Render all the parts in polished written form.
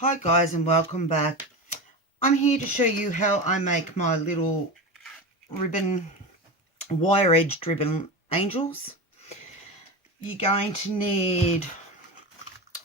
Hi guys and welcome back. I'm here to show you how I make my little ribbon, wire edged ribbon angels. You're going to need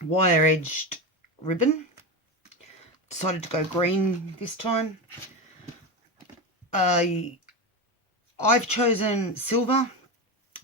wire edged ribbon. Decided to go green this time. I've chosen silver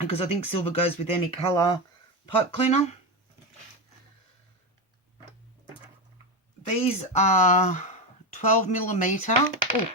because I think silver goes with any colour pipe cleaner. These are 12mm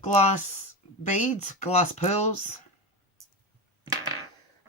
glass beads, glass pearls.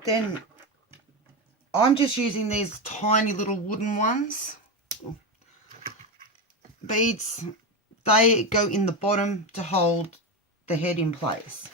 Then I'm just using these tiny little wooden ones. Beads, they go in the bottom to hold the head in place.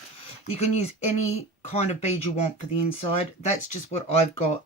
You can use any kind of bead you want for the inside. That's just what I've got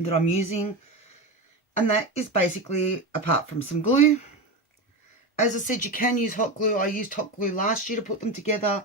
that I'm using. And that is basically, apart from some glue. As I said, you can use hot glue. I used hot glue last year to put them together.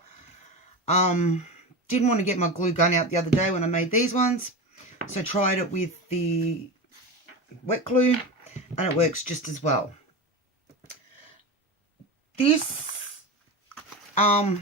Didn't want to get my glue gun out the other day when I made these ones. So tried it with the wet glue and it works just as well. This wire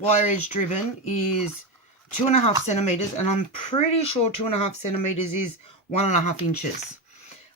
edged ribbon is 2.5 centimeters, and I'm pretty sure 2.5 centimeters is 1.5 inches.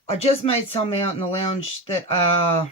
I just made some out in the lounge that are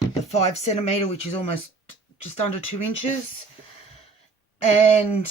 the 5 centimeter, which is almost just under 2 inches. And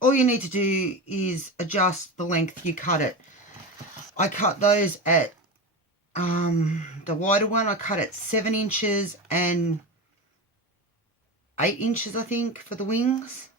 all you need to do is adjust the length you cut it. I cut those at the wider one, I cut at 7 inches and 8 inches, I think, for the wings.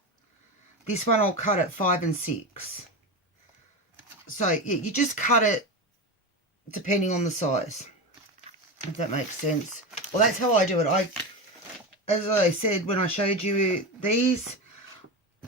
This one I'll cut at 5 and 6. So yeah, you just cut it depending on the size, if that makes sense. Well, that's how I do it. As I said when I showed you these,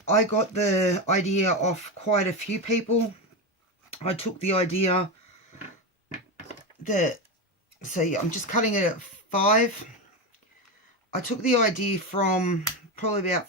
I got the idea off quite a few people. I took the idea that, so yeah, I'm just cutting it at 5. I took the idea from probably about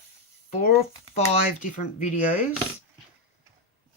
4 or 5 different videos,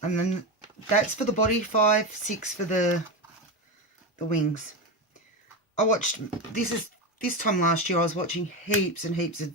and then that's for the body, 5, 6 for the wings. I watched this time last year I was watching heaps and heaps of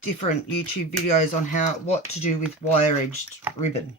different YouTube videos on what to do with wire edged ribbon,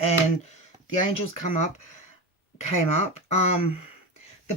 and the angels came up. The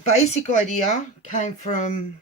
basic idea came from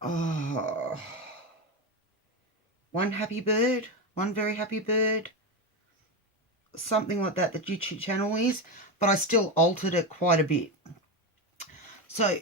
One Very Happy Bird, something like that, the YouTube channel is, but I still altered it quite a bit. So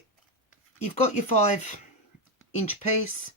you've got your 5-inch piece.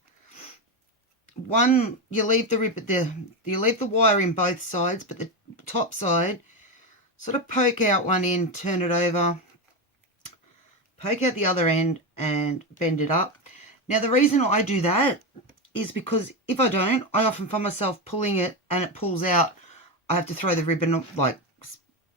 You leave the ribbon, you leave the wire in both sides, but the top side, sort of poke out one end, turn it over, poke out the other end and bend it up. Now the reason I do that is because if I don't, I often find myself pulling it and it pulls out. I have to throw the ribbon, like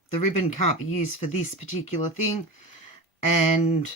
the ribbon can't be used for this particular thing, and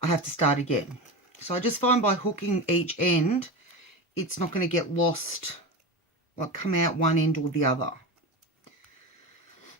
I have to start again. So I just find by hooking each end, it's not going to get lost, like come out one end or the other.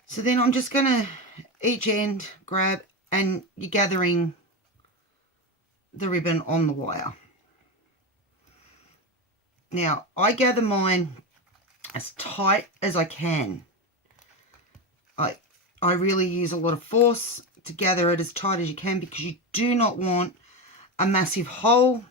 So then I'm just going to each end grab, and you're gathering the ribbon on the wire. Now I gather mine as tight as I can. I really use a lot of force to gather it as tight as you can, because you do not want a massive hole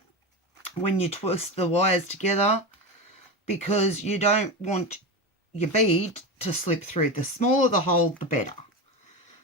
when you twist the wires together, because you don't want your bead to slip through. The smaller the hole, the better.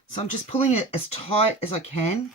So I'm just pulling it as tight as I can.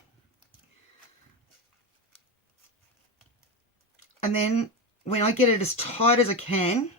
And then when I get it as tight as I can,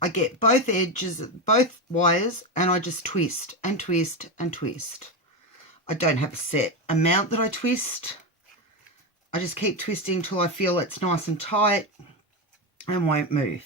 I get both edges, both wires, and I just twist and twist and twist. I don't have a set amount that I twist. I just keep twisting till I feel it's nice and tight and won't move.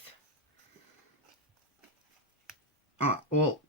Well,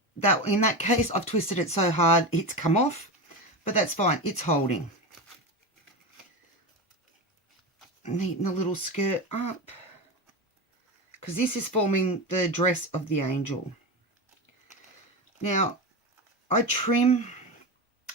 in that case, I've twisted it so hard it's come off, but that's fine. It's holding. Neaten the little skirt up, because this is forming the dress of the angel. Now, I trim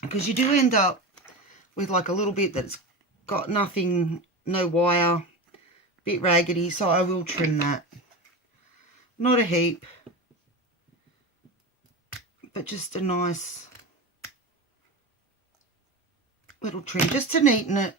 because you do end up with like a little bit that's got nothing, no wire, bit raggedy, so I will trim that. Not a heap, but just a nice little trim just to neaten it.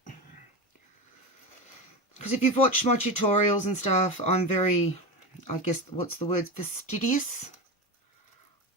Because if you've watched my tutorials and stuff, I'm very, I guess, what's the word, fastidious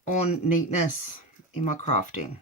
on neatness in my crafting.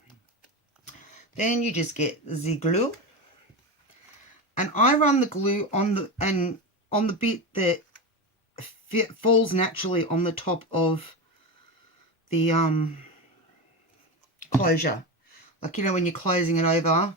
Then you just get the glue, and I run the glue on the bit that falls naturally on the top of the closure. Like, you know, when you're closing it over,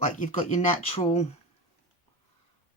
like you've got your natural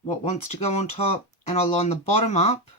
what wants to go on top, and I line the bottom up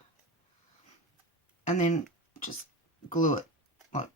and then just glue it, like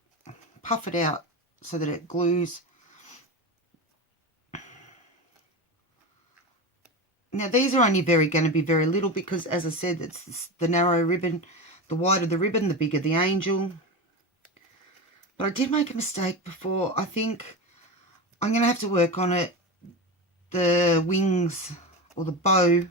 puff it out so that it glues. Now these are only going to be very little, because as I said, it's the narrow ribbon. The wider the ribbon, the bigger the angel. But I did make a mistake before. I think I'm going to have to work on it. The wings, or the bow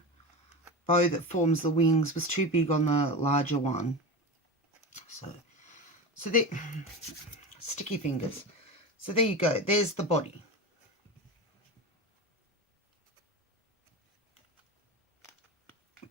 that forms the wings, was too big on the larger one. So there, sticky fingers. So there you go. There's the body.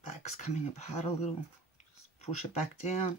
Back's coming apart a little. Just push it back down.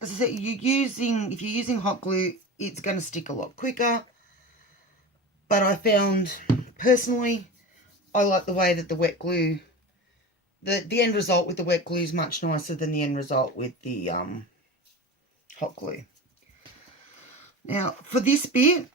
As I said, if you're using hot glue, it's going to stick a lot quicker. But I found, personally, I like the way that the wet glue, the end result with the wet glue is much nicer than the end result with the hot glue. Now, for this bit,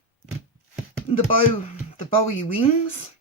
the bowie wings,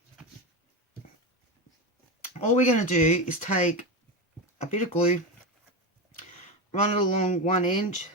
all we're going to do is take a bit of glue, run it along one edge,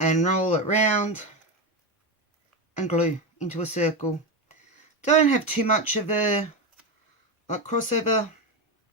and roll it round and glue into a circle. Don't have too much of a crossover,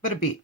but a bit.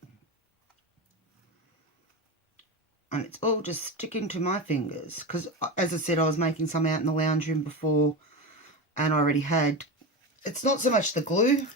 And it's all just sticking to my fingers, because as I said, I was making some out in the lounge room before, and I already had, it's not so much the glue,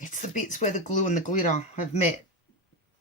it's the bits where the glue and the glitter have met.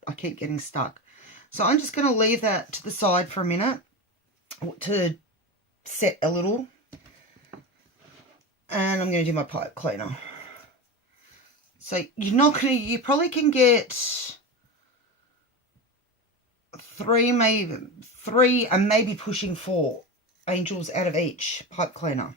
I keep getting stuck. So I'm just going to leave that to the side for a minute to set a little. And I'm going to do my pipe cleaner. So you probably can get three and maybe pushing 4 angels out of each pipe cleaner.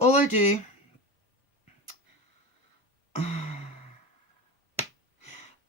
All I do,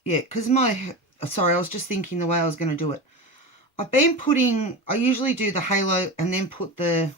yeah, because sorry, I was just thinking the way I was going to do it. I usually do the halo and then put the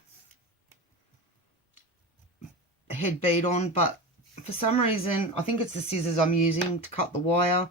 head bead on, but for some reason, I think it's the scissors I'm using to cut the wire,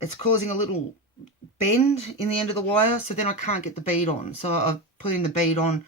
it's causing a little bend in the end of the wire, so then I can't get the bead on. So I'm putting the bead on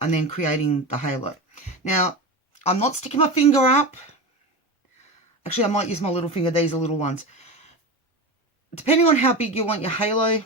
and then creating the halo. Now, I'm not sticking my finger up. Actually, I might use my little finger. These are little ones. Depending on how big you want your halo, it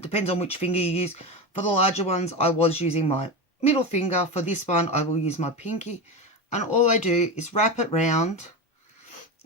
depends on which finger you use. For the larger ones, I was using my middle finger. For this one, I will use my pinky. And all I do is wrap it round.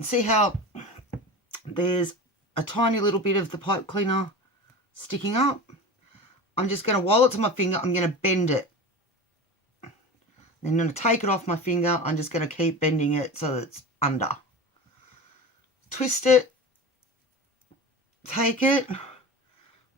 See how there's a tiny little bit of the pipe cleaner sticking up? I'm just going to, while it's on my finger, I'm going to bend it. Then I'm going to take it off my finger. I'm just going to keep bending it so that it's under. Twist it. Take it.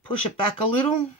Push it back a little.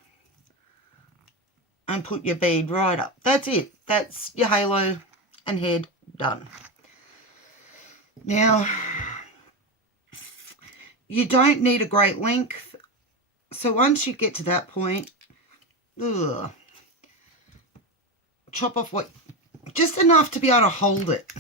And put your bead right up. That's it. That's your halo and head done. Now, you don't need a great length. So once you get to that point, chop off just enough to be able to hold it.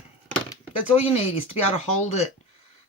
That's all you need, is to be able to hold it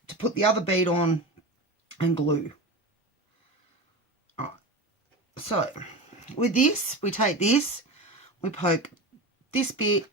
to put the other bead on and glue. All right. So with this, we take this, we poke this bit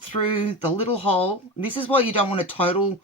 through the little hole. This is why you don't want a total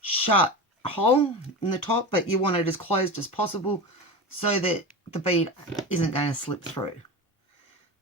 shut hole in the top, but you want it as closed as possible so that the bead isn't going to slip through.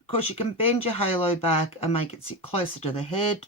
course, you can bend your halo back and make it sit closer to the head.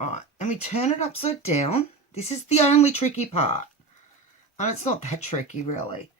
All right, and we turn it upside down. This is the only tricky part. And it's not that tricky, really.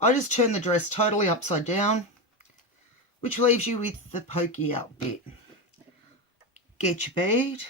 I just turn the dress totally upside down, which leaves you with the pokey out bit. Get your bead.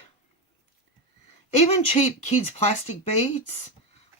Even cheap kids' plastic beads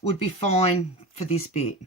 would be fine for this bit.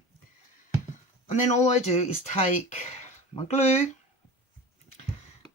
And then all I do is take my glue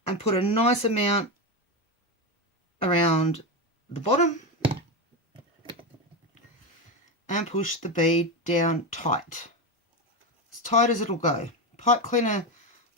and put a nice amount around the bottom and push the bead down tight. As tight as it'll go. Pipe cleaner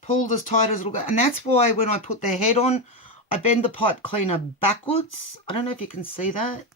pulled as tight as it'll go. And that's why when I put the head on, I bend the pipe cleaner backwards. I don't know if you can see that.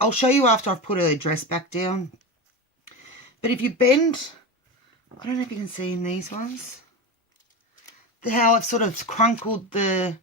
I'll show you after I've put her dress back down. But if you bend, I don't know if you can see in these ones, how I've sort of crunkled the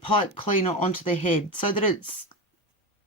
pipe cleaner onto the head so that it's,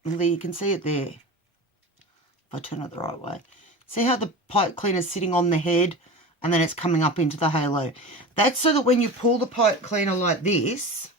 you can see it there. If I turn it the right way. See how the pipe cleaner is sitting on the head and then it's coming up into the halo. That's so that when you pull the pipe cleaner like this,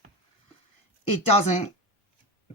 it doesn't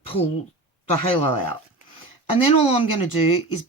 pull the halo out. And then all I'm going to do is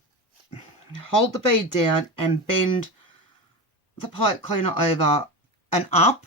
hold the bead down and bend the pipe cleaner over and up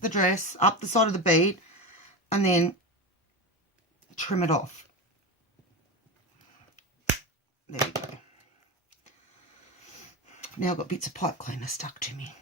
the dress, up the side of the bead, and then trim it off. There we go. Now I've got bits of pipe cleaner stuck to me.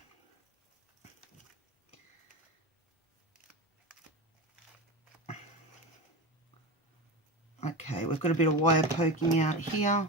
Okay, we've got a bit of wire poking out here,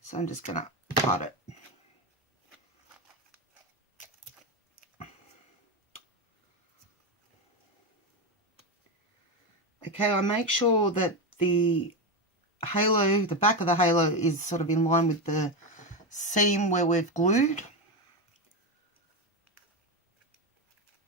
so I'm just going to cut it. Okay, I make sure that the halo, the back of the halo is sort of in line with the seam where we've glued.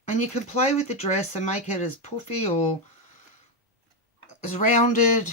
And you can play with the dress and make it as puffy or as rounded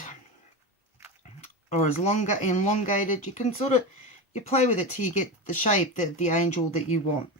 or as elongated. You can sort of, you play with it till you get the shape that the angel that you want.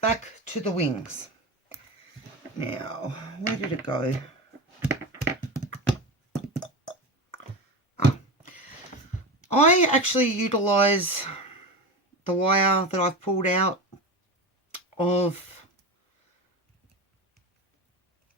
Back to the wings. Now, where did it go? I actually utilise the wire that I've pulled out of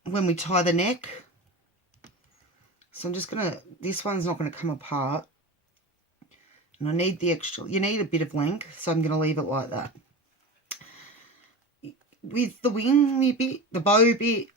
when we tie the neck. So I'm just going to, this one's not going to come apart. And I need the extra, you need a bit of length, so I'm going to leave it like that. With the wing bit, the bow bit,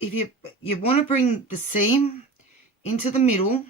if you want to bring the seam into the middle,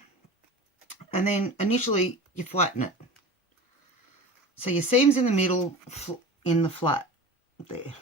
and then initially you flatten it. So your seam's in the middle, in the flat there.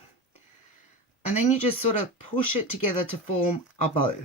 And then you just sort of push it together to form a bow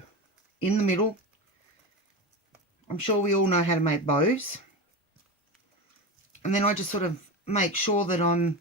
in the middle. I'm sure we all know how to make bows. And then I just sort of make sure that I'm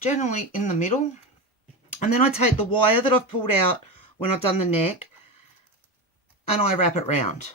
generally in the middle. And then I take the wire that I've pulled out when I've done the neck and I wrap it round.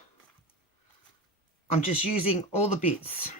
I'm just using all the bits.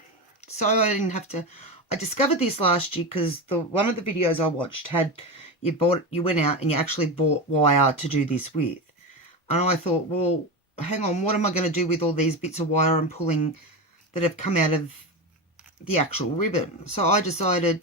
So I didn't have to, I discovered this last year because one of the videos I watched had, you went out and you actually bought wire to do this with. And I thought, well, hang on, what am I going to do with all these bits of wire I'm pulling that have come out of the actual ribbon? So I decided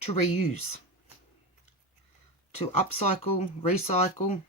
to reuse, to upcycle, recycle,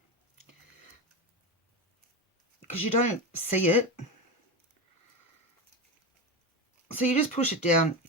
because you don't see it. So you just push it down,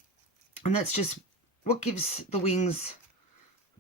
and that's just what gives the wings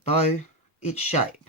bow its shape.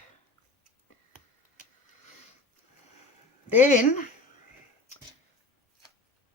Then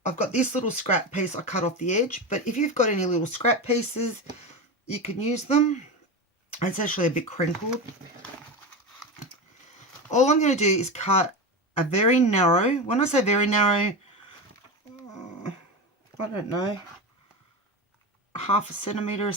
I've got this little scrap piece I cut off the edge, but if you've got any little scrap pieces, you can use them. It's actually a bit crinkled. All I'm going to do is cut a very narrow, when I say very narrow, I don't know, half a centimetre,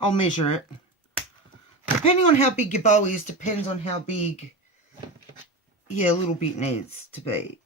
I'll measure it. Depending on how big your bow is, depends on how big your little bit needs to be.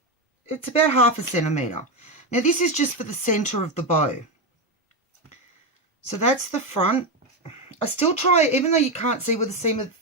It's about half a centimetre. Now this is just for the centre of the bow. So that's the front. I still try, even though you can't see where the seam of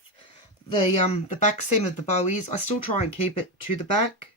the back seam of the bow is, I still try and keep it to the back.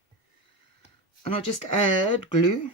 And I just add glue.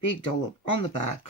Big dollop on the back.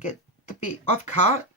Get the bit I've cut,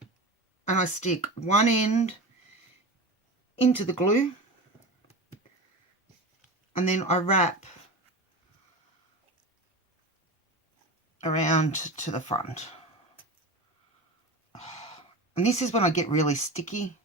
and I stick one end into the glue, and then I wrap around to the front. And this is when I get really sticky,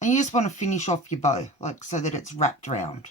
and you just want to finish off your bow, like so that it's wrapped around.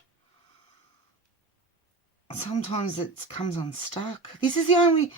Sometimes it comes unstuck. This is the only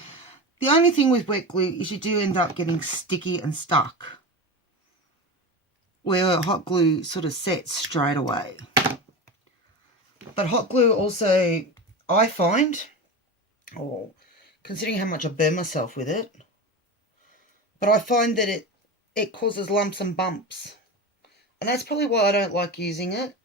thing with wet glue is you do end up getting sticky and stuck, where hot glue sort of sets straight away. But hot glue also, I find, or considering how much I burn myself with it, but I find that it causes lumps and bumps. And that's probably why I don't like using it.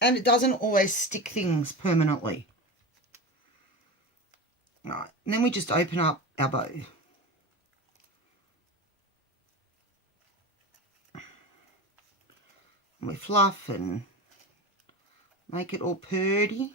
And it doesn't always stick things permanently. Right, and then we just open up our bow. And we fluff and make it all purdy.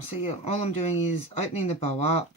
So yeah, all I'm doing is opening the bow up.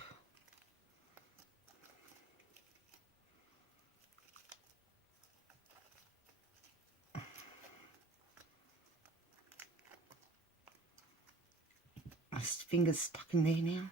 My finger's stuck in there now.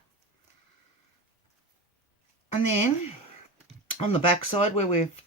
And then on the back side where we've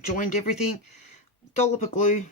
joined everything, dollop of glue.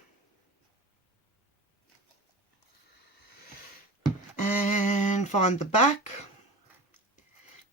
And find the back.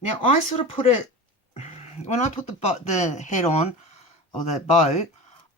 Now I sort of put it, when I put the head on, or the bow,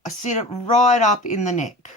I set it right up in the neck.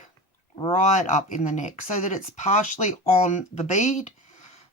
Right up in the neck, so that it's partially on the bead,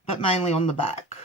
but mainly on the back.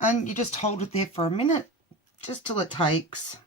And you just hold it there for a minute, just till it takes.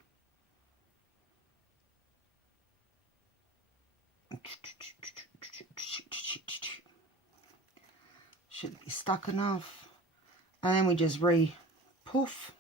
Should be stuck enough. And then we just poof.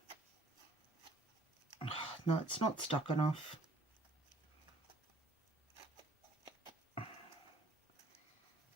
No, it's not stuck enough.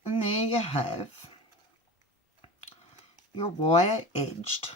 And there you have your wire-edged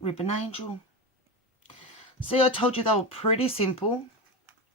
ribbon angel. See, I told you they were pretty simple.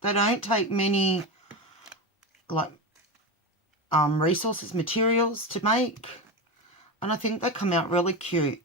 They don't take many resources, materials to make. And I think they come out really cute.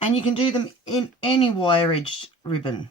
And you can do them in any wire-edged ribbon.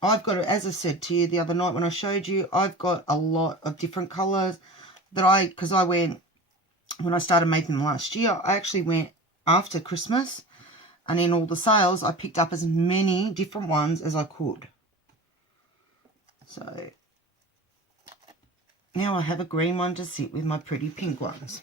I've got, as I said to you the other night when I showed you, I've got a lot of different colours that because I went, when I started making them last year, I actually went after Christmas, and in all the sales, I picked up as many different ones as I could. So now I have a green one to sit with my pretty pink ones.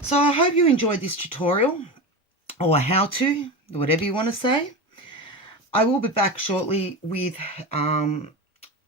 So I hope you enjoyed this tutorial, or how to, whatever you want to say. I will be back shortly with one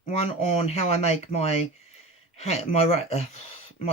on how I make my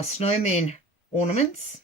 snowman ornaments.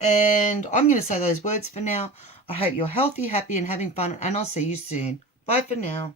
And I'm going to say those words for now. I hope you're healthy, happy, and having fun, and I'll see you soon. Bye for now.